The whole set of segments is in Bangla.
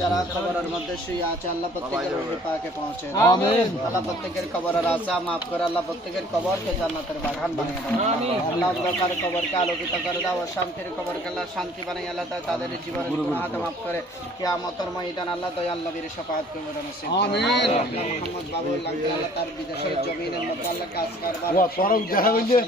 যারা কবরের মধ্যে শুয়ে আছে আল্লাহ প্রত্যেকের রুহে পাকে পৌঁছে আমিন। আল্লাহ প্রত্যেকের কবরের আশা মাফ করে, আল্লাহ প্রত্যেকের কবরকে জান্নাতের বাগান বানিয়ে দাও আমিন। আল্লাহ অন্ধকার কবরকে আলোকিত করে দাও, শান্তির কবরকে আল্লাহ শান্তি বানিয়ে আল্লাহ তাদের জীবনের গুনাহ মাফ করে কিয়ামতের ময়দান আল্লাহ দয়াল নবীর শাফাআত করে দেন আমিন। আল্লাহ মুহাম্মদ বাবুল আল্লাহ তার বিদেশের জমিনের মধ্যে আল্লাহ কাজ কারবার পরম দেখা হইলে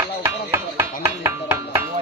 আল্লাহ উপরে আমিন।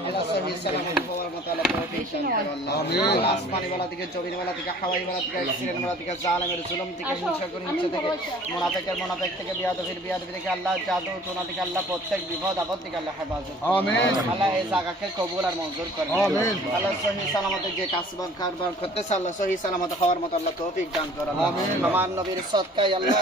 আল্লাহ সহি সালামত হওয়ার মতো আল্লাহ তৌফিক দান করো আল্লাহ আমিন। আসমানি ওয়ালা থেকে জমিন ওয়ালা থেকে হাওয়াই ওয়ালা থেকে অ্যাক্সিডেন্ট ওয়ালা থেকে জালেমের জুলুম থেকে হিংসা করে হিংসা থেকে মুনাফিক থেকে বিয়াদবি থেকে আল্লাহ জাদু টুনা থেকে আল্লাহ প্রত্যেক বিপদ আপদ থেকে আল্লাহ হেফাজত আমিন। আল্লাহ এই জায়গাকে কবুল আর মঞ্জুর করে আমিন। আল্লাহ সহি সালামতে যে কাসব কারবার করতেছে আল্লাহ সহি সালামত হওয়ার মতো আল্লাহ তৌফিক দান করো আমিন। আমার নবীর সদকায় আল্লাহ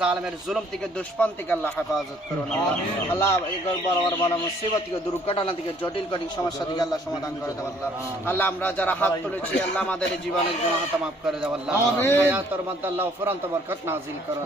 জালেমের জুলুম থেকে দুশমন থেকে আল্লাহ হেফাজত করো আমিন। আল্লাহ এই বড় মুসিবত থেকে দুর্ঘটনা থেকে জটিল কঠিন সমস্যা থেকে আল্লাহ সমাধান করে দাও আল্লাহ। আল্লাহ আমরা যারা হাত তুলেছি আল্লাহ আমাদের জীবনের গুনাহ মাফ করে দাও আল্লাহ। হায়াতের মধ্যে আল্লাহ ফুরান্ত বরকত নাযিল করো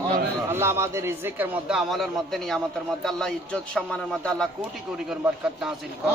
আল্লাহ। আমাদের রিজিকের মধ্যে আমলের মধ্যে নিয়ামতের মধ্যে আল্লাহ ইজ্জত সম্মানের মধ্যে আল্লাহ কোটি কোটি করে বরকত নাযিল করো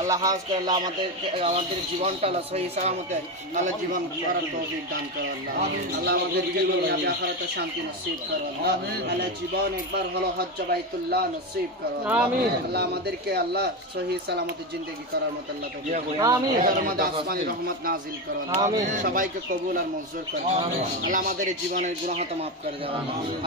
আল্লাহ। হাজ করে আল্লাহ আমাদের জীবনটা আল্লাহ সহি সালামতে আল্লাহ জীবন করার তৌফিক দান করো আল্লাহ। আল্লাহ আমাদেরকে দুনিয়া আখিরাতে শান্তি নসিব করো আল্লাহ। আল্লাহ জীবন একবার হলো হজ্জ বাইতুল্লাহ নসিব করো আমিন। আল্লাহ আমাদেরকে আল্লাহ সহি সালামতে জিন্দেগি করার মতো আল্লাহ তৌফিক আমিন। এর মধ্যে আসমানি রহমত নাযিল করো আমিন। সবাইকে কবুল আর মঞ্জুর করো আমিন। আল্লাহ আমাদের জীবনের গুনাহ মাফ করে দাও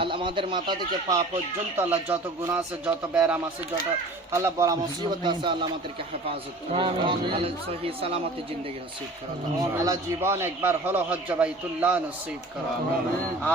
আল্লাহ। আমাদের মাথা থেকে পা পর্যন্ত আল্লাহ যত গুনাহ আছে যত ব্যারাম আছে যত আল্লাহ বড় মুসিবত আছে আল্লাহ আমাদেরকে হেফাজত করো আমিন। আল্লাহ সহি সালামতে জিন্দেগি নসিব করো আল্লাহ। জীবন একবার হলো হজ্জ বাইতুল্লাহ নসিব করো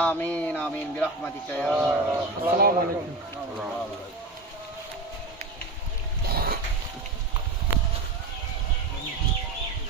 আমিন আমিন বিরহমাতিকা ইয়া। আসসালামু আলাইকুম।